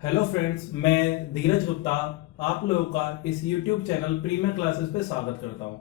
Hello friends, मैं धीरज गुप्ता आप लोगों का इस YouTube चैनल प्रीमियर क्लासेस पे स्वागत करता हूं।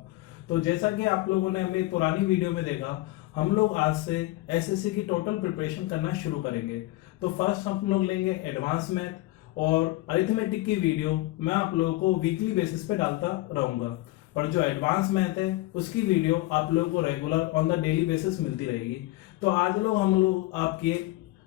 तो जैसा कि आप लोगों ने हमें पुरानी वीडियो में देखा, हम लोग आज से एसएससी की टोटल प्रिपरेशन करना शुरू करेंगे। तो फर्स्ट हम लोग लेंगे एडवांस मैथ और अरिथमेटिक की वीडियो मैं आप लोगों को वीकली बेसिस पे डालता रहूंगा। पर जो एडवांस मैथ है उसकी वीडियो आप लोगों को regular on the daily basis मिलती रहेगी। तो आज हम लोग आपके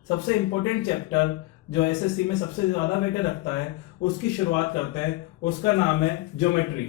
सबसे इंपॉर्टेंट चैप्टर जो एसएससी में सबसे ज्यादा वेटेज रखता है उसकी शुरुआत करते हैं। उसका नाम है ज्योमेट्री।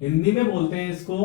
हिंदी में बोलते हैं इसको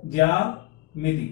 ज्यामिति।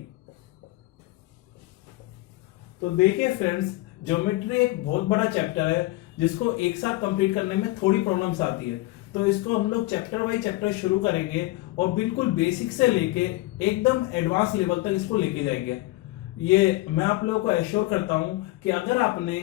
तो देखिए फ्रेंड्स, ज्योमेट्री एक बहुत बड़ा चैप्टर है जिसको एक साथ कंप्लीट करने में थोड़ी प्रॉब्लम्स आती है। तो इसको हम लोग चैप्टर बाई चैप्टर शुरू करेंगे और बिल्कुल बेसिक से लेके एकदम एडवांस लेवल तक इसको लेके जाएंगे। ये मैं आप लोगों को एश्योर करता हूं कि अगर आपने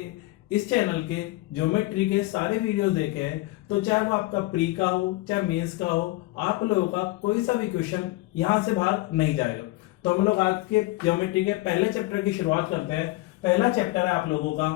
इस चैनल के ज्योमेट्री के सारे वीडियोस देखे हैं तो चाहे वो आपका प्री का हो चाहे मेंस का हो, आप लोगों का कोई सा भी क्वेश्चन यहां से बाहर नहीं जाएगा। तो हम लोग आज के ज्योमेट्री के पहले चैप्टर की शुरुआत करते हैं। पहला चैप्टर है आप लोगों का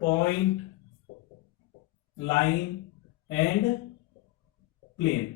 पॉइंट, लाइन एंड प्लेन।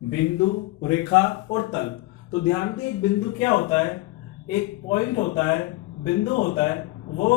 बिंदु, रेखा और तल। तो ध्यान दिए, एक बिंदु क्या होता है, एक पॉइंट होता है, बिंदु होता है वो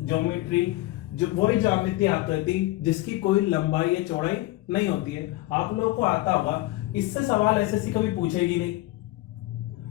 ज्योमेट्री, जो वही ज्यामितीय आकृति जिसकी कोई लंबाई या चौड़ाई नहीं होती है। आप लोगों को आता होगा, इससे सवाल एसएससी कभी पूछेगी नहीं,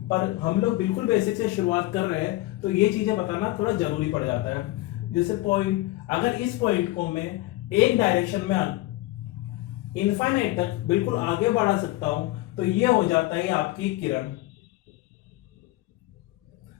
पर हम लोग बिल्कुल बेसिक से शुरुआत कर रहे हैं तो ये चीजें बताना थोड़ा जरूरी पड़ जाता है। जैसे पॉइंट, अगर इस पॉइंट को मैं एक डायरेक्शन में इनफाइनाइट तक बिल्कुल आगे बढ़ा सकता हूं तो ये हो जाता है आपकी किरण।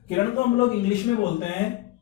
किरण को हम लोग इंग्लिश में बोलते हैं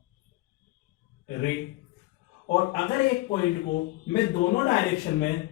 रे। और अगर एक पॉइंट को मैं दोनों डायरेक्शन में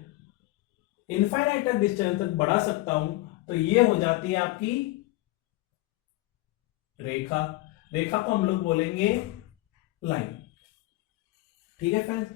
इनफाइनाइट तक डिस्टेंस तक बढ़ा सकता हूं तो ये हो जाती है आपकी रेखा। रेखा को हम लोग बोलेंगे लाइन। ठीक है फ्रेंड्स।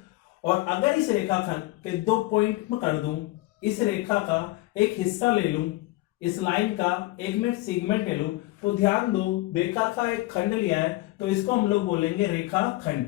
और अगर इस रेखाखंड के दो पॉइंट में कर दूं, इस रेखा का एक हिस्सा ले लूं, इस लाइन का एक मिनट सेगमेंट ले लूं, तो ध्यान दो, रेखा का एक खंड लिया है तो इसको हम लोग बोलेंगे रेखा खंड।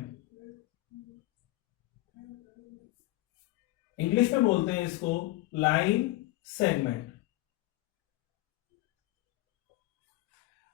इंग्लिश में बोलते हैं इसको लाइन सेगमेंट।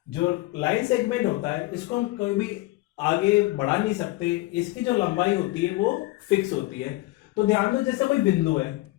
जो लाइन सेगमेंट होता है इसको हम कभी भी आगे बढ़ा नहीं सकते, इसकी जो लंबाई होती है वो फिक्स होती है। तो ध्यान दो, जैसे कोई बिंदु है,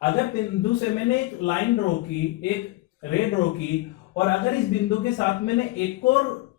अगर बिंदु से मैंने एक लाइन ड्रॉ की, एक रे ड्रॉ की, और अगर इस बिंदु के साथ मैंने एक और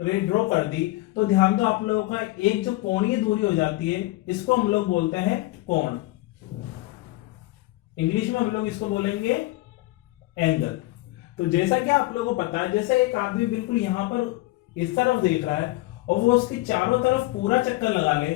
रे ड्रॉ कर दी, तो ध्यान दो आप लोगों का एक जो कोणीय दूरी हो जाती है इसको हम लोग बोलते हैं कोण। इंग्लिश में हम लोग इसको बोलेंगे एंगल। तो जैसा कि आप लोगों को पता है, जैसे एक आदमी बिल्कुल यहां पर इस तरफ देख रहा है और वो उसकी चारों तरफ पूरा चक्कर लगा ले,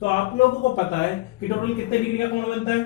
तो आप लोगों को पता है कि टोटल कितने डिग्री का कोण बनता है,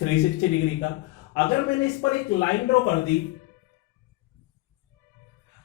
360 डिग्री का। अगर मैंने इस पर एक लाइन ड्रॉ कर दी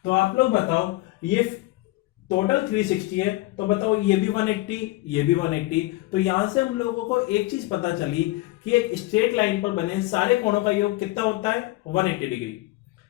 तो आप लोग बताओ, ये टोटल 360 है तो बताओ ये भी 180, ये भी 180। तो यहां से हम लोगों को एक चीज पता चली कि एक स्ट्रेट लाइन पर बने सारे कोणों का योग कितना होता है, 180 डिग्री।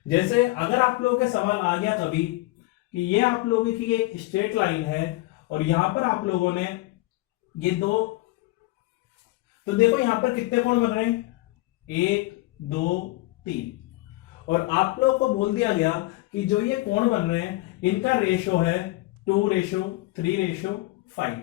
जैसे अगर आप लोगों के सवाल आ गया कभी कि ये आप लोगों की एक स्ट्रेट लाइन है और यहां पर आप लोगों ने ये दो, तो देखो यहां पर कितने कोण बन रहे हैं, 1 2 3। और आप लोगों को बोल दिया गया कि जो ये कोण बन रहे हैं इनका रेशो है 2:3:5।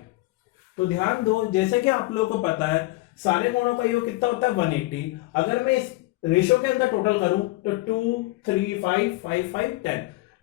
तो ध्यान दो, जैसे कि आप लोगों को पता है सारे कोणों का योग कितना होता है, 180। अगर मैं इस रेशो के अंदर टोटल करूं तो 2 3 5 5 5 10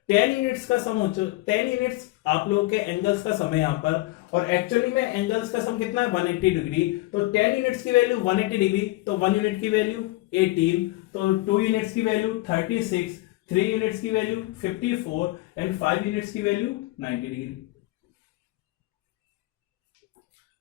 10 यूनिट्स का सम हो, 10 यूनिट्स आप लोगों के एंगल्स का सम है यहां पर। और एक्चुअली में एंगल्स का सम कितना है, 180 डिग्री। तो 10 यूनिट्स की वैल्यू 180 डिग्री, तो 1 यूनिट की वैल्यू 18, तो 2 यूनिट्स की वैल्यू 36, 3 यूनिट्स की वैल्यू 54 एंड 5 यूनिट्स की वैल्यू 90 डिग्री।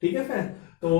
ठीक है फ्रेंड। तो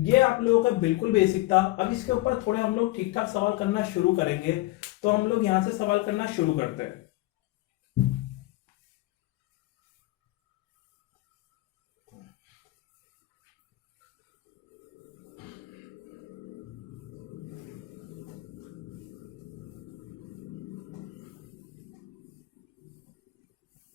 ये आप लोगों का बिल्कुल बेसिक था। अब इसके ऊपर थोड़े हम लोग ठीक ठाक सवाल करना शुरू करेंगे। तो हम लोग यहां से सवाल करना शुरू करते हैं।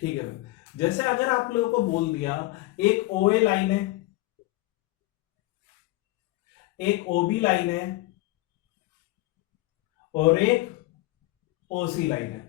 ठीक है, जैसे अगर आप लोगों को बोल दिया एक OA लाइन है, एक OB लाइन है और एक OC लाइन है,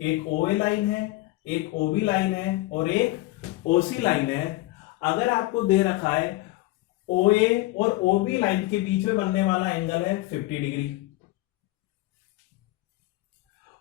एक OA लाइन है, एक OB लाइन है और एक OC लाइन है। अगर आपको दे रखा है OA और OB लाइन के बीच में बनने वाला एंगल है 50 डिग्री,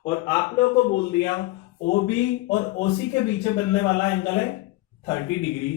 और आप लोगों को बोल दिया OB और OC के बीच में बनने वाला एंगल है 30 डिग्री,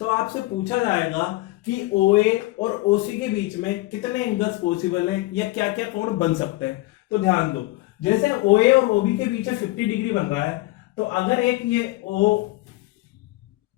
तो आपसे पूछा जाएगा कि OA और OC के बीच में कितने एंगल्स पॉसिबल हैं या क्या क्या कोण बन सकते हैं। तो ध्यान दो, जैसे OA और OB के बीच में 50 डिग्री बन रहा है, तो अगर एक ये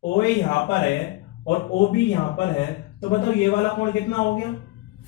OA यहां पर है और OB यहां पर है, तो बताओ ये वाला कोण कितना हो गया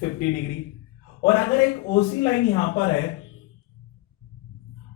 50 डिग्री। और अगर एक OC लाइन यहां पर है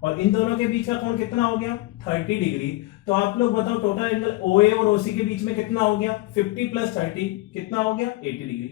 और इन दोनों के बीच का कोण कितना हो गया 30 डिग्री, तो आप लोग बताओ टोटल एंगल OA और OC के बीच में कितना हो गया 50 प्लस 30 कितना हो गया 80 डिग्री।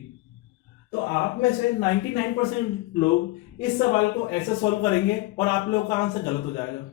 तो आप में से 99% लोग इस सवाल को ऐसे सॉल्व करेंगे और आप लोगों का आंसर गलत हो जाएगा।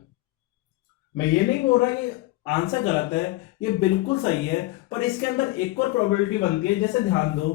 मैं ये नहीं बोल रहा ये आंसर गलत है, ये बिल्कुल सही है, पर इसके अंदर एक और प्रोबेबिलिटी बनती है। जैसे ध्यान दो,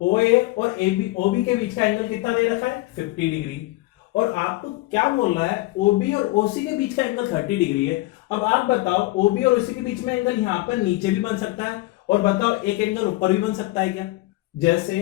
OA और OB के बीच का एंगल कितना दे रखा है 50 डिग्री, और आपको क्या बोल रहा है OB और OC के बीच का एंगल 30 डिग्री है। अब आप बताओ OB और OC के बीच में एंगल यहां पर नीचे भी बन सकता है और बताओ एक एंगल ऊपर भी बन सकता है क्या। जैसे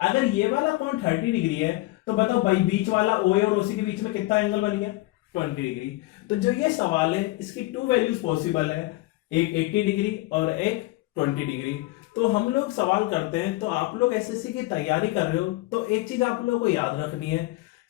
अगर ये वाला कोण 30 डिग्री है, तो बताओ भाई बीच वाला OA और OC के बीच में कितना एंगल बन गया 20 डिग्री। तो जो ये सवाल है इसकी 2 वैल्यूज पॉसिबल है, एक 80 डिग्री और एक 20 डिग्री। तो हम लोग सवाल करते हैं, तो आप लोग एसएससी की तैयारी कर रहे हो तो एक चीज आप लोगों को याद रखनी है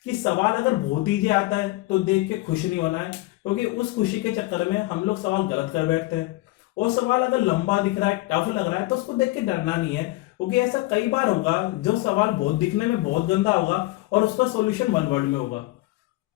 कि सवाल अगर बहुत ईजी आता है तो देख के खुश नहीं होना है, क्योंकि उस खुशी के चक्कर में हम लोग सवाल गलत कर बैठते हैं। और सवाल अगर लंबा दिख रहा है, टफ लग रहा है, तो उसको देख के डरना नहीं है, क्योंकि ऐसा कई बार होगा जो सवाल बहुत दिखने में बहुत गंदा होगा और उसका सॉल्यूशन 1 वर्ड में होगा।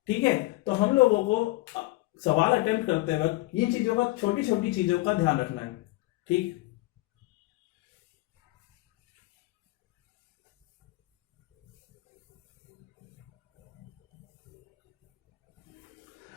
ठीक है, तो हम लोगों को सवाल अटेम्प्ट करते वक्त ये चीजों का, छोटी छोटी चीजों का ध्यान रखना है। ठीक,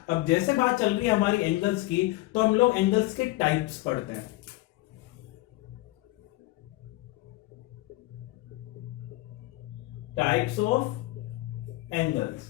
अब जैसे बात चल रही है हमारी एंगल्स की, तो हम लोग एंगल्स के टाइप्स पढ़ते हैं। टाइप्स ऑफ एंगल्स,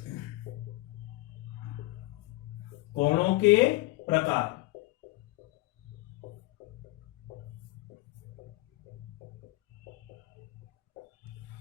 कोणों के प्रकार।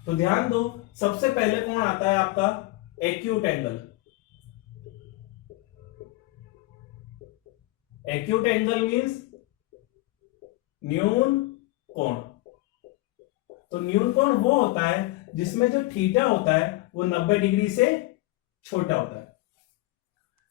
तो ध्यान दो, सबसे पहले कौन आता है आपका acute angle. Acute angle means न्यून कोण। तो न्यून कोण वो होता है जिसमें जो थीटा होता है वो 90 डिग्री से छोटा होता है।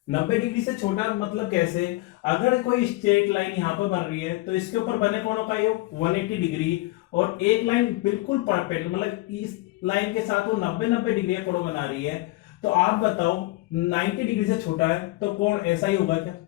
90 डिग्री से छोटा मतलब कैसे, अगर कोई स्ट्रेट लाइन यहां पर बन रही है तो इसके ऊपर बने कोणों का ये 180 डिग्री, और एक लाइन बिल्कुल परफेक्ट मतलब इस लाइन के साथ वो 90 डिग्री का कोण बना रही है। तो आप बताओ 90 डिग्री से छोटा है तो कोण ऐसा ही होगा क्या।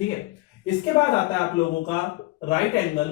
ठीक है, इसके बाद आता है आप लोगों का राइट एंगल।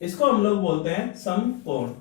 इसको हम लोग बोलते हैं समकोण।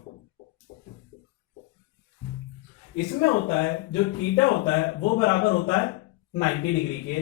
इसमें होता है जो थीटा होता है वो बराबर होता है 90 डिग्री के।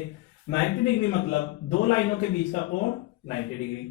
90 डिग्री मतलब दो लाइनों के बीच का कोण 90 डिग्री।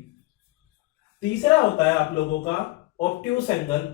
तीसरा होता है आप लोगों का ऑब्ट्यूस एंगल।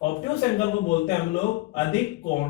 ऑब्ट्यूस एंगल को बोलते हैं हम लोग अधिक कोण,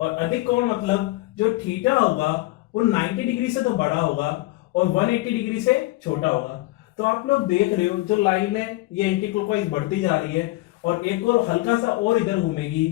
और अधिक कोण मतलब जो थीटा होगा वो 90 डिग्री से तो बड़ा होगा और 180 डिग्री से छोटा होगा। तो आप लोग देख रहे हो जो लाइन है ये एंटी क्लॉकवाइज बढ़ती जा रही है और एक और हल्का सा और इधर घूमेगी,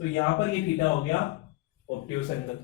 तो यहां पर ये थीटा हो गया ऑब्ट्यूस एंगल।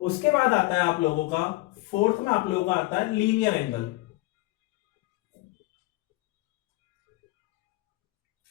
उसके बाद आता है आप लोगों का फोर्थ में आप लोगों का आता है लीनियर एंगल।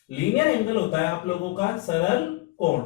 लीनियर एंगल होता है आप लोगों का सरल कोण।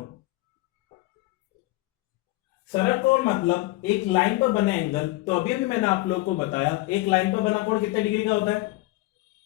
सरल कोण मतलब एक लाइन पर बने एंगल। तो अभी अभी मैंने आप लोगों को बताया एक लाइन पर बना कोण कितने डिग्री का होता है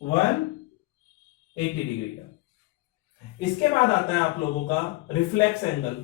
180 डिग्री का। इसके बाद आता है आप लोगों का रिफ्लेक्स एंगल।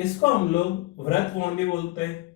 इसको हम लोग वृत्त कोण भी बोलते हैं।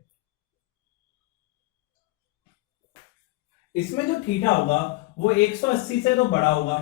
इसमें जो थीटा होगा वो 180 से तो बड़ा होगा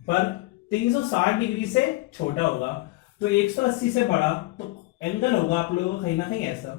पर 360 डिग्री से छोटा होगा। तो 180 से बड़ा तो एंगल होगा आप लोगों का कहीं ना कहीं ऐसा।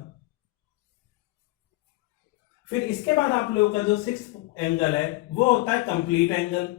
फिर इसके बाद आप लोगों का जो सिक्स एंगल है वो होता है कंप्लीट एंगल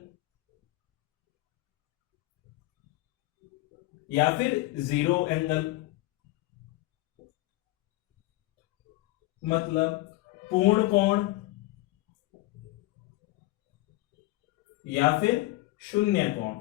या फिर जीरो एंगल, मतलब पूर्ण कोण या फिर शून्य कोण।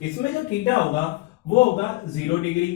इसमें जो थीटा होगा वो होगा 0 डिग्री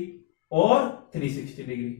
और 360 डिग्री।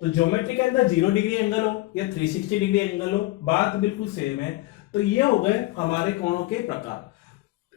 तो ज्योमेट्री के अंदर 0 डिग्री एंगल हो या 360 डिग्री एंगल हो, बात बिल्कुल सेम है। तो ये हो गए हमारे कोणों के प्रकार,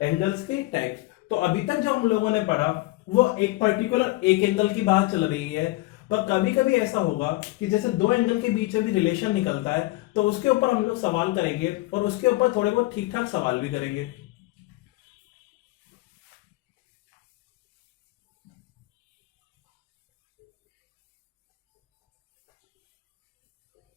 एंगल्स के टाइप्स। तो अभी तक जो हम लोगों ने पढ़ा वो एक पर्टिकुलर एक एंगल की बात चल रही है, पर कभी कभी ऐसा होगा कि जैसे दो एंगल के बीच में भी रिलेशन निकलता है तो उसके ऊपर हम लोग सवाल करेंगे और उसके ऊपर थोड़े बहुत ठीक ठाक सवाल भी करेंगे।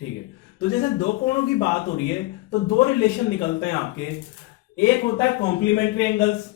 ठीक है, तो जैसे दो कोणों की बात हो रही है तो दो रिलेशन निकलते हैं आपके। एक होता है कॉम्प्लीमेंट्री एंगल्स,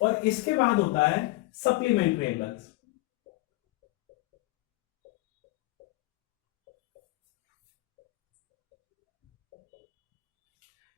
और इसके बाद होता है सप्लीमेंट्री एंगल्स।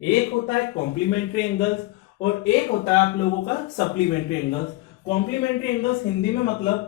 एक होता है कॉम्प्लीमेंट्री एंगल्स और एक होता है आप लोगों का supplementary angles. Complementary angles Hindi में मतलब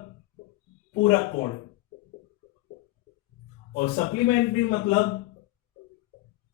पूरक कोण, और सप्लीमेंट्री मतलब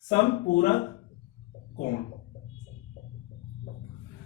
समपूरक कोण।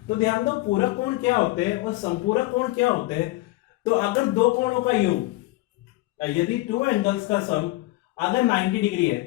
तो ध्यान दो, पूरक कोण क्या होते हैं और संपूरक कोण क्या होते हैं। तो अगर दो कोणों का योग, यदि टू एंगल्स का सम अगर 90 डिग्री है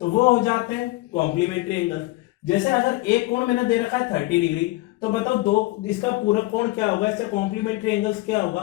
तो वो हो जाते हैं कॉम्प्लीमेंट्री एंगल। जैसे अगर एक कोण मैंने दे रखा है 30 डिग्री, तो बताओ दो इसका पूरक कोण क्या होगा, इससे कॉम्प्लीमेंट्री एंगल्स क्या होगा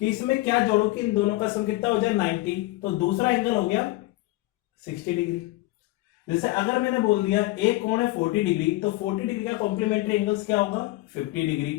कि इसमें क्या जोड़ो कि इन दोनों का सम कितना हो जाए 90, तो दूसरा एंगल हो गया 60 डिग्री। जैसे अगर मैंने बोल दिया एक कोण है 40 डिग्री, तो 40 डिग्री का कॉम्प्लीमेंट्री एंगल्स क्या होगा 50 डिग्री।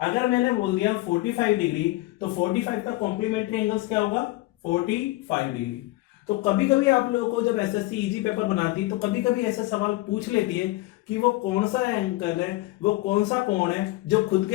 अगर मैंने बोल दिया 45 डिग्री, तो 45 का कॉम्प्लीमेंट्री एंगल्स क्या होगा 45 डिग्री। तो कभी कभी आप लोगों को जब एसएससी इजी पेपर बनाती तो कभी कभी ऐसे सवाल पूछ लेती है कि वो कौन सा एंगल है, वो कौन सा कोण है जो खुद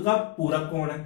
का पूरक कोण है।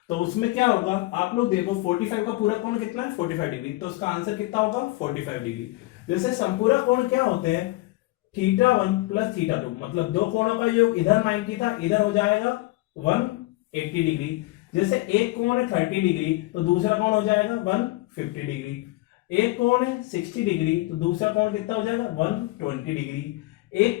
तो उसमें क्या होगा आप लोग देखो, 45 का पूरक कोण कितना है 45 डिग्री, तो उसका आंसर कितना होगा 45 डिग्री। जैसे संपूरक कोण क्या होते हैं, θ1 प्लस θ2, मतलब दो कोणों का योग इधर 90 था, इधर हो जाएगा 180 डिग्री। जैसे एक कोण है 30 डिग्री तो दूसरा कोण हो जाएगा 150 डिग्री। एक कोण है 60 डिग्री तो दूसरा कोण कितना हो जाएगा 120 डिग्री। एक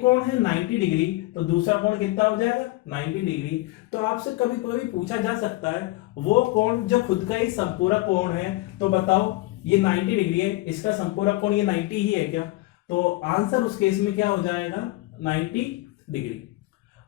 कोण है 90 डिग्री तो दूसरा कोण कितना हो जाएगा 90 डिग्री। तो आपसे कभी कभी पूछा जा सकता है वो कोण जो खुद का ही संपूरक कोण है, तो बताओ ये 90 डिग्री है, इसका संपूरक कोण ये 90 ही है क्या, तो आंसर उस केस में क्या हो जाएगा 90 डिग्री।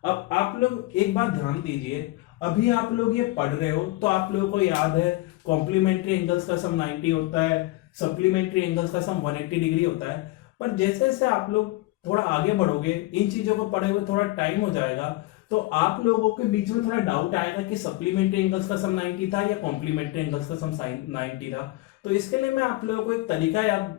अब आप लोग एक बात ध्यान दीजिए, अभी आप लोग ये पढ़ रहे हो तो आप लोगों को याद है कॉम्प्लीमेंट्री एंगल्स का सम 90 होता है, सप्लीमेंट्री एंगल्स का सम 180 डिग्री होता है। पर जैसे जैसे आप लोग थोड़ा आगे बढ़ोगे, इन चीजों को पढ़े हुए थोड़ा टाइम हो जाएगा, तो आप लोगों के बीच में थोड़ा डाउट आएगा कि सप्लीमेंट्री एंगल्स का सम 90 था या कॉम्प्लीमेंट्री एंगल्स का सम 90 था। तो इसके लिए मैं आप लोगों को एक तरीका याद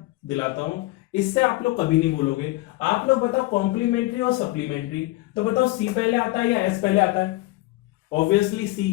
दिलाता हूं, इससे आप लोग कभी नहीं भूलोगे। आप लोग बताओ कॉम्प्लीमेंट्री और सप्लीमेंट्री, तो बताओ सी पहले आता है या एस पहले आता है, ऑब्वियसली सी।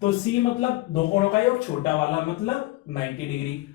तो सी मतलब दो कोणों का योग छोटा वाला मतलब 90 डिग्री,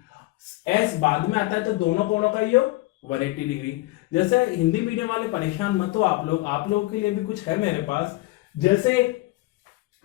एस बाद में आता है तो दोनों कोणों का योग 180 डिग्री। जैसे हिंदी मीडियम वाले परेशान मत हो आप लोगों के लिए भी कुछ है मेरे पास। जैसे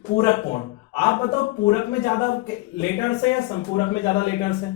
पूरक कोण, आप बताओ पूरक में ज्यादा लेटर्स है या संपूरक में ज्यादा लेटर्स है,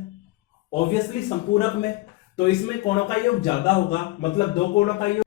ऑब्वियसली संपूरक में, तो इसमें कोणों का योग ज्यादा होगा, मतलब दो कोणों का योग।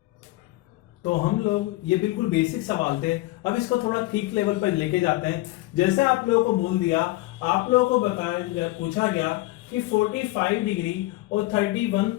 तो हम लोग ये बिल्कुल बेसिक सवाल थे, अब इसको थोड़ा ठीक लेवल पर लेके जाते हैं। जैसे आप लोगों को बोल दिया, आप लोगों को बताया पूछा गया कि 45 डिग्री और 31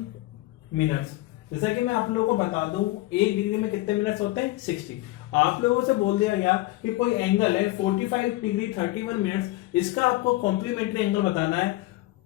मिनट्स। जैसा कि मैं आप लोगों को बता दूं 1 डिग्री में कितने मिनट्स होते हैं 60। आप लोगों से बोल दिया गया कि कोई एंगल है 45 डिग्री 31 मिनट्स, इसका आपको कॉम्प्लीमेंट्री एंगल बताना है,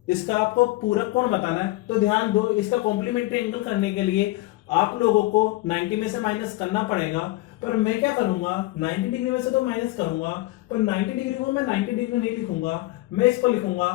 इसका आपको पूरक कोण बताना है। तो ध्यान दो, इसका कॉम्प्लीमेंट्री एंगल करने के लिए आप लोगों को 90 में से माइनस करना पड़ेगा। पर मैं क्या करूंगा, 90 डिग्री में से तो माइनस करूंगा, पर 90 डिग्री को मैं 90 डिग्री नहीं लिखूंगा, मैं इसको लिखूंगा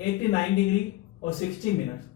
89 डिग्री और 60 मिनट।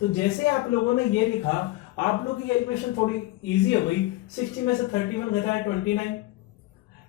तो जैसे आप लोगों ने ये लिखा, आप लोग की कैलकुलेशन थोड़ी इजी हो गई। 60 में से 31 घटाया 29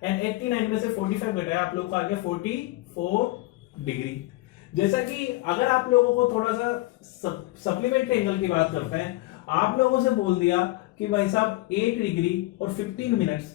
एंड 89 में से 45 घटाया, आप लोग को आ गया 44 डिग्री। जैसा कि अगर आप लोगों को थोड़ा सा सप्लीमेंट्री एंगल की बात करते हैं, आप लोगों से बोल दिया कि भाई साहब 8 डिग्री और 15 मिनट्स,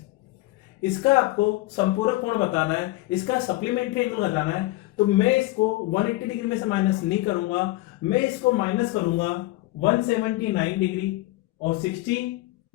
इसका आपको संपूरक कोण बताना है, इसका सप्लीमेंट्री एंगल बताना है। तो मैं इसको 180 डिग्री में से माइनस नहीं करूंगा, मैं इसको माइनस करूंगा 179 डिग्री और 60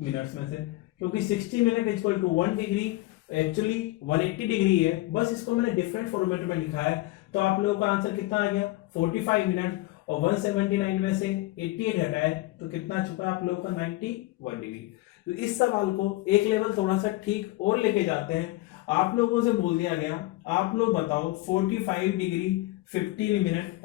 मिनट्स में से, क्योंकि 60 minute equal to 1 degree actually 180 degree है, बस इसको मैंने डिफरेंट फॉर्मेट में लिखा है। तो आप लोगों का आंसर कितना आ गया 45 मिनट, और 179 में से 88 घटाए तो कितना आ चुका है आप लोगों का 91 डिग्री। तो इस सवाल को एक लेवल थोड़ा सा ठीक और लेके जाते हैं। आप लोगों से बोल दिया गया, आप लोग बताओ 45 डिग्री 15 मिनट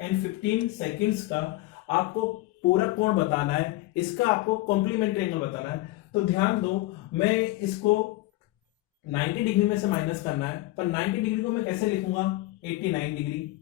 एंड 15 सेकंड्स का आपको पूरा कोण बताना है, इसका आपको कॉम्प्लीमेंट्री एंगल बताना है। तो ध्यान दो, मैं इसको 90 डिग्री में से माइनस करना है, पर 90 डिग्री को मैं कैसे लिखूंगा 89 डिग्री,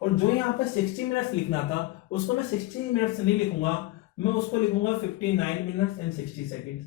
और जो यहाँ पर 60 मिनट्स लिखना था उसको मैं 60 मिनट्स नहीं लिखूंगा, मैं उसको लिखूंगा 59 मिनट्स एंड 60 सेकंड्स।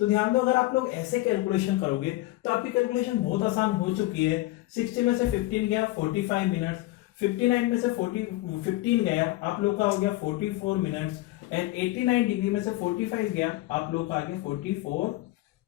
तो ध्यान दो, अगर आप लोग ऐसे कैलकुलेशन करोगे तो आपकी कैलकुलेशन बहुत आसान हो चुकी है। 60 में से 15 गया 45 मिनट्स, 59 में से 15 गया आप लोग का हो गया 44 मिनट्स, एंड 89 डिग्री में से 45 गया आप लोग का आ गया 44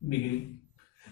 डिग्री।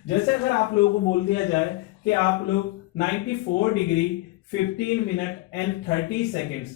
जैसे अगर आप लोगों को बोल दिया जाए कि आप लोग 94 degree 15 minute and 30 seconds,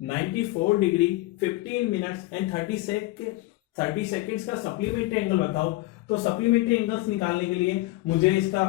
94 degree 15 minutes and 30 seconds का सप्लीमेंट्री एंगल बताओ। तो सप्लीमेंट्री एंगल्स निकालने के लिए मुझे इसका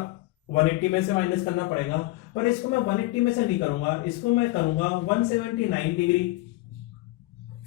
180 में से माइनस करना पड़ेगा, पर इसको मैं 180 में से नहीं करूंगा, इसको मैं करूंगा 179 डिग्री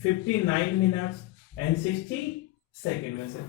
59 मिनट्स एंड 60 सेकेंड में से।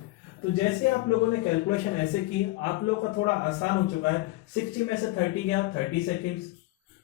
तो जैसे आप लोगों ने कैलकुलेशन ऐसे की, आप लोगों का थोड़ा आसान हो चुका है। 60 में से 30 गया 30 सेकेंड्स,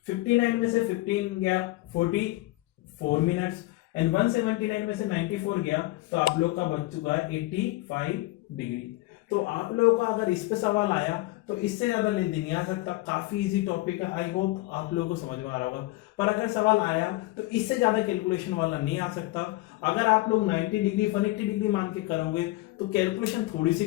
59 में से 15 गया 44 मिनट्स, एंड 179 में से 94 गया तो आप लोग का बच चुका है 85 डिग्री। तो आप लोगों का अगर इस पे सवाल आया तो इससे ज्यादा लेंदी नहीं आ सकता, काफी इजी टॉपिक है, आई होप आप लोगों को समझ में आ रहा होगा। पर अगर सवाल आया तो इससे ज्यादा कैलकुलेशन वाला नहीं आ सकता। अगर आप लोग 90 डिग्री 180 डिग्री मान के करोगे तो कैलकुलेशन थोड़ी सी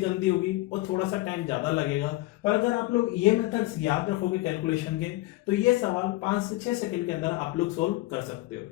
गंदी होगी और थोड़ा सा टाइम ज्यादा लगेगा। पर अगर आप लोग ये मेथड्स याद रखोगे कैलकुलेशन के, तो ये सवाल 5 से 6 सेकंड के अंदर आप लोग सोल्व कर सकते हो।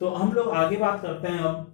तो हम लोग आगे बात करते हैं अब।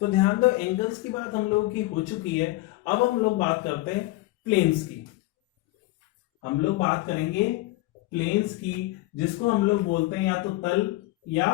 तो ध्यान दो, एंगल्स की बात हम लोगों की हो चुकी है। अब हम लोग बात करते हैं प्लेन्स की। हम लोग बात करेंगे प्लेन्स की, जिसको हम लोग बोलते हैं या तो तल या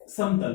समतल।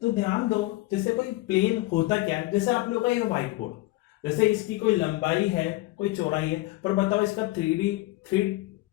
तो ध्यान दो, जैसे कोई प्लेन होता क्या है, जैसे आप लोग का ये व्हाइट बोर्ड, जैसे इसकी कोई लंबाई है कोई चौड़ाई है, पर बताओ इसका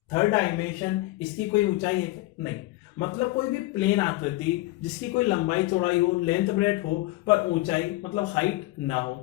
थर्ड डायमेंशन, इसकी कोई ऊंचाई है क्या? नहीं। मतलब कोई भी प्लेन आकृति जिसकी कोई लंबाई चौड़ाई हो, लेंथ ब्रेथ हो, पर ऊंचाई मतलब हाइट ना हो।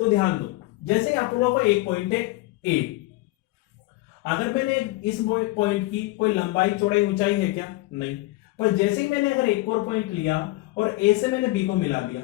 तो ध्यान दो, जैसे आप लोगों का एक पॉइंट है ए, अगर मैंने इस पॉइंट की कोई लंबाई चौड़ाई ऊंचाई है क्या? नहीं। पर जैसे ही मैंने अगर एक और पॉइंट लिया और ए से मैंने बी को मिला दिया,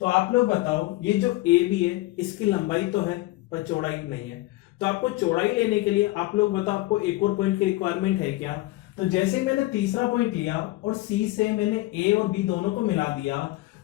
तो आप लोग बताओ ये जो ए बी है इसकी लंबाई तो है पर चौड़ाई नहीं है। तो आपको चौड़ाई लेने के लिए आप लोग बताओ आपको एक और पॉइंट की रिक्वायरमेंट है क्या? तो जैसे ही मैंने तीसरा पॉइंट लिया और सी से मैंने ए और बी दोनों को मिला दिया,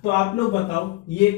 तो आप लोग बताओ ये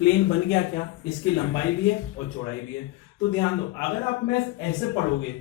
प्लेन बन गया क्या? इसकी लंबाई भी है और चौड़ाई भी है। तो ध्यान दो, अगर आप मैथ ऐसे पढ़ोगे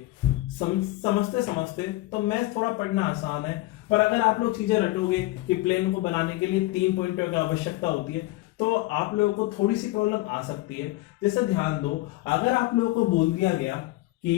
समझते समझते तो मैथ थोड़ा पढ़ना आसान है, पर अगर आप लोग चीजें रटोगे कि प्लेन को बनाने के लिए 3 पॉइंटों की आवश्यकता होती है, तो आप लोगों को थोड़ी सी प्रॉब्लम आ सकती है। जैसे ध्यान दो, अगर आप लोगों को बोल दिया गया कि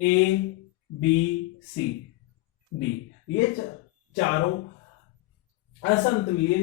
ए बी सी डी ये चारों असंतुल्य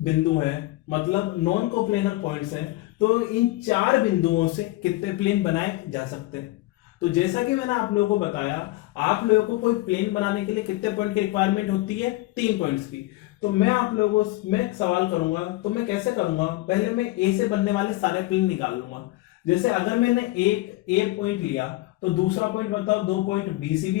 बिंदु हैं, मतलब नॉन कोप्लेनर पॉइंट्स हैं, तो इन चार बिंदुओं से कितने प्लेन बनाए जा सकते हैं। तो जैसा कि मैंने आप लोगों को बताया, आप लोगों को कोई प्लेन बनाने के लिए कितने पॉइंट की रिक्वायरमेंट होती है, 3 पॉइंट्स की। तो मैं आप लोगों में सवाल करूंगा, तो मैं कैसे करूंगा, पहले मैं ए से बनने वाले सारे प्लेन निकाल लूंगा। जैसे अगर मैंने एक ए पॉइंट लिया, तो दूसरा पॉइंट बताओ, 2 पॉइंट बी सी भी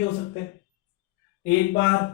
हो सकते हैं, एक बार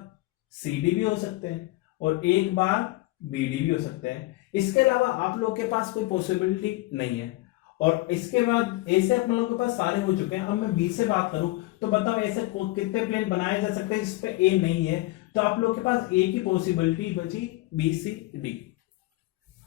सी डी भी हो सकते हैं, और एक बार बी डी भी हो सकते हैं। इसके अलावा आप लोग के पास कोई पॉसिबिलिटी नहीं है। और इसके बाद ए से आप लोगों के पास सारे हो चुके हैं। अब मैं बी से बात करूं, तो बताओ ऐसे कितने प्लेन बनाए जा सकते हैं जिसपे ए नहीं है। तो आप लोग के पास ए की पॉसिबिलिटी बची बी सी डी।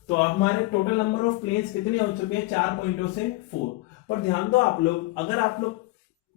तो हमारे टोटल नंबर ऑफ प्लेन्स कितने हो चुके हैं, 4 पॉइंटों से 4। पर ध्यान दो आप लोग, अगर आप लोग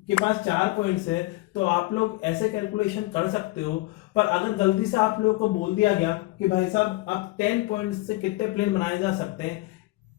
के पास 4 पॉइंट्स है तो आप लोग ऐसे कैलकुलेशन कर सकते हो। पर अगर गलती से आप लोग को बोल दिया गया कि भाई साहब आप 10 पॉइंट्स से कितने प्लेन बनाए जा सकते हैं,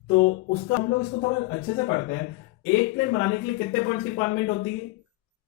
तो उसका हम लोग इसको थोड़ा अच्छे से पढ़ते हैं। एक प्लेन बनाने के लिए कितने पॉइंट्स की रिक्वायरमेंट होती है,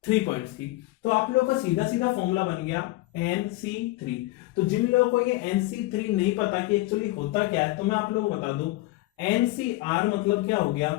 3 पॉइंट्स की। तो आप लोगों का सीधा सीधा फॉर्मूला बन गया NC3। तो जिन लोगों को ये NC3 नहीं पता कि एक्चुअली होता क्या है, तो मैं आप लोगों को बता दूं, NCR मतलब क्या हो गया,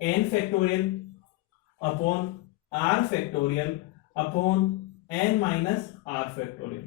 n factorial upon r factorial upon n minus r factorial.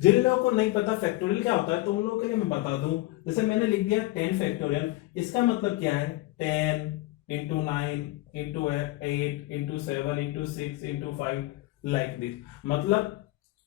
जिन लोगों को नहीं पता फैक्टोरियल क्या होता है, तो उन लोगों के लिए मैं बता दूं, जैसे मैंने लिख दिया 10 फैक्टोरियल, इसका मतलब क्या है, 10 into 9 into 8 into 7 into 6 into 5 like this. मतलब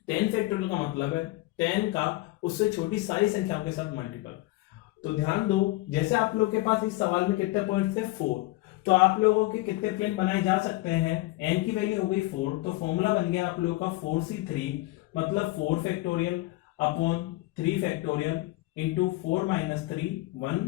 10 फैक्टोरियल का मतलब है 10 का उससे छोटी सारी संख्याओं के साथ मल्टीपल। तो ध्यान दो, जैसे आप लोग के पास इस सवाल में कितने पॉइंट थे, 4। तो आप लोगों के कितने प्लेन बनाए जा सकते हैं, n की वैल्यू हो गई 4। तो फॉर्मूला बन गया आप लोगों का 4C3, मतलब 4 factorial upon 3 factorial into 4 minus 3 1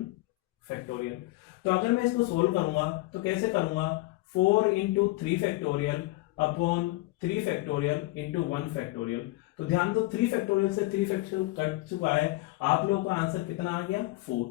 factorial. तो अगर मैं इसको सोल्व करूंगा तो कैसे करूंगा, 4 into 3 factorial upon 3 factorial into 1 factorial. तो ध्यान दो, 3 फैक्टोरियल से 3 फैक्टोरियल कट चुका है, आप लोगों का आंसर कितना आ गया, 4।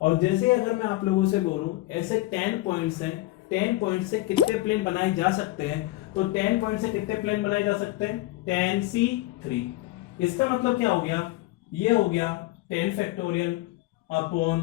और जैसे अगर मैं आप लोगों से बोलूं ऐसे 10 पॉइंट्स हैं, 10 पॉइंट से कितने प्लेन बनाए जा सकते हैं, तो 10 पॉइंट से कितने प्लेन बनाए जा सकते हैं, 10C3। इसका मतलब क्या हो गया, ये हो गया 10 factorial upon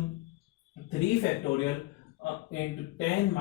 3 factorial into 10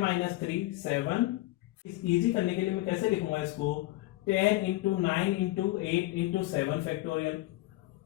minus 3 7। Easy करने के लिए मैं कैसे लिखूंगा इसको, 10 into 9 into 8 into 7 factorial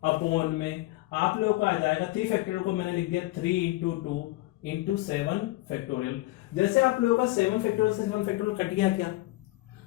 upon में आप लोगों का आ जाएगा 3 फैक्टोरियल को मैंने लिख दिया 3 इंटू 2 इंटू 7 फैक्टोरियल। जैसे आप लोगों का 7 फैक्टोरियल से 7 फैक्टोरियल कट गया क्या,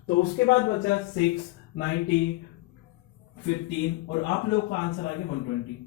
तो उसके बाद बचा 6 90 15 और आप लोगों का आंसर आ गया 120।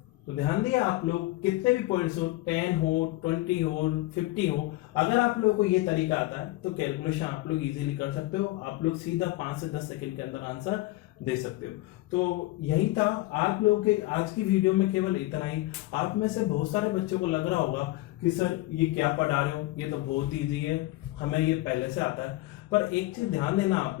तो ध्यान दिया आप लोग, कितने भी पॉइंट्स हो, 10 हो 20 हो 50 हो, अगर आप लोगों को ये तरीका आता है तो कैलकुलेशन आप लोग इजीली कर सकते हो। आप लोग सीधा 5 से 10 सेकंड के अंदर आंसर दे सकते हो। तो यही था आप लोगों के आज की वीडियो में, केवल इतना ही। आप में से बहुत सारे बच्चों को लग रहा होगा कि सर ये क्या पढ़ा रहे हो, ये तो बहुत ईजी है, हमें ये पहले से आता है। पर एक चीज ध्यान देना आप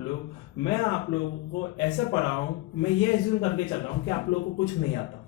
लोग, मैं आप लोगों को ऐसे पढ़ा हूं, मैं ये एज्यूम करके चल रहा हूं कि आप लोगों को कुछ नहीं आता,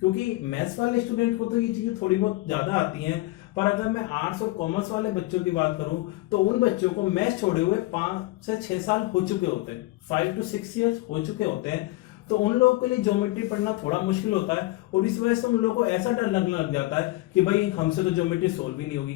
क्योंकि मैथ्स वाले स्टूडेंट को तो ये चीजें थोड़ी बहुत ज्यादा आती हैं। पर अगर मैं आर्ट्स और कॉमर्स वाले बच्चों की बात करूं, तो उन बच्चों को मैथ्स छोड़े हुए 5 से 6 साल हो चुके होते हैं, 5 to 6 ईयर्स हो चुके होते हैं। तो उन लोगों के लिए ज्योमेट्री पढ़ना थोड़ा मुश्किल होता है, और इस वजह से उन लोगों को ऐसा डर लगने लग जाता है कि भाई हमसे तो ज्योमेट्री सोल्व ही नहीं होगी।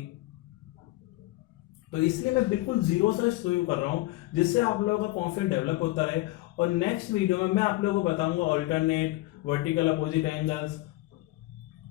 तो इसलिए मैं बिल्कुल जीरो से शुरू कर रहा हूं, जिससे आप लोगों का कॉन्फिडेंस डेवलप होता रहे। और नेक्स्ट वीडियो में मैं आप लोगों को बताऊंगा ऑल्टरनेट, वर्टिकल अपोजिट एंगल्स,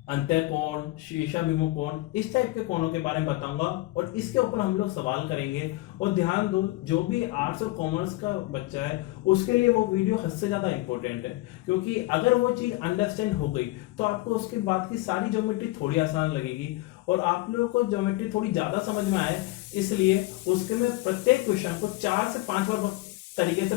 अंतःकोण, शीर्षाभिमुख कोण, इस टाइप के कोणों के बारे में बताऊंगा, और इसके ऊपर हम लोग सवाल करेंगे। और ध्यान दो, जो भी आर्ट्स और कॉमर्स का बच्चा है उसके लिए वो वीडियो हद से ज्यादा इंपॉर्टेंट है, क्योंकि अगर वो चीज अंडरस्टैंड हो गई तो आपको उसके बाद की सारी ज्योमेट्री थोड़ी आसान लगेगी, और आप लोगों को ज्योमेट्री थोड़ी ज्यादा समझ में आए, इसलिए उसके मैं प्रत्येक क्वेश्चन को 4 से 5 बार तरीके से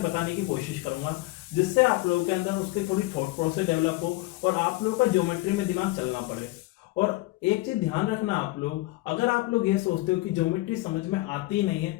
बताने की कोशिश करूंगा, जिससे आप लोगों के अंदर उसकी थोड़ी थॉट प्रोसेस डेवलप हो और आप लोगों का ज्योमेट्री में दिमाग चलना पड़े। और एक चीज ध्यान रखना आप लोग, अगर आप लोग ये सोचते हो कि ज्योमेट्री समझ में आती ही नहीं है,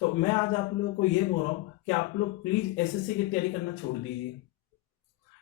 तो मैं आज आप लोगों को ये बोल रहा हूं कि आप लोग प्लीज एसएससी की तैयारी करना छोड़ दीजिए,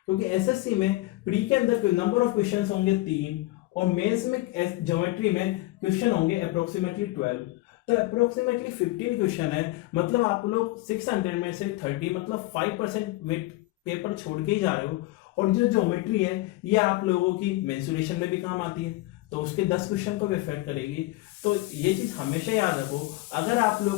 क्योंकि एसएससी में प्री के अंदर नंबर ऑफ क्वेश्चन होंगे 3, और मेंस में ज्योमेट्री में क्वेश्चन होंगे अप्रोक्सीमेटली 12। तो अप्रोक्सीमेटली 15 क्वेश्चन है, मतलब आप लोग 600 में से 30 मतलब 5% वेट पेपर छोड़ के ही जा रहे हो। और जो ज्योमेट्री है ये आप लोगों की मेंसुरेशन में भी काम आती है, तो उसके 10 क्वेश्चन को भी इफेक्ट करेगी। तो ये चीज हमेशा याद रखो, अगर आप लोगों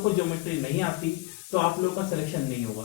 को ज्योमेट्री नहीं आती तो आप लोगों का सिलेक्शन नहीं होगा।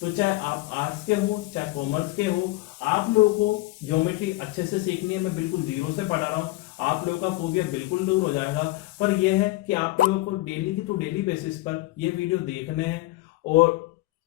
तो चाहे आप आर्ट्स के हो चाहे कॉमर्स के हो, आप लोगों को ज्योमेट्री अच्छे से सीखनी है। मैं बिल्कुल जीरो से पढ़ा रहा हूँ, आप लोगों का फोबिया बिल्कुल दूर हो जाएगा। पर यह है कि आप लोगों को डेली की तो डेली बेसिस पर ये वीडियो देखने हैं और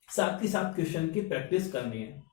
साथ ही साथ क्वेश्चन की प्रैक्टिस करनी है।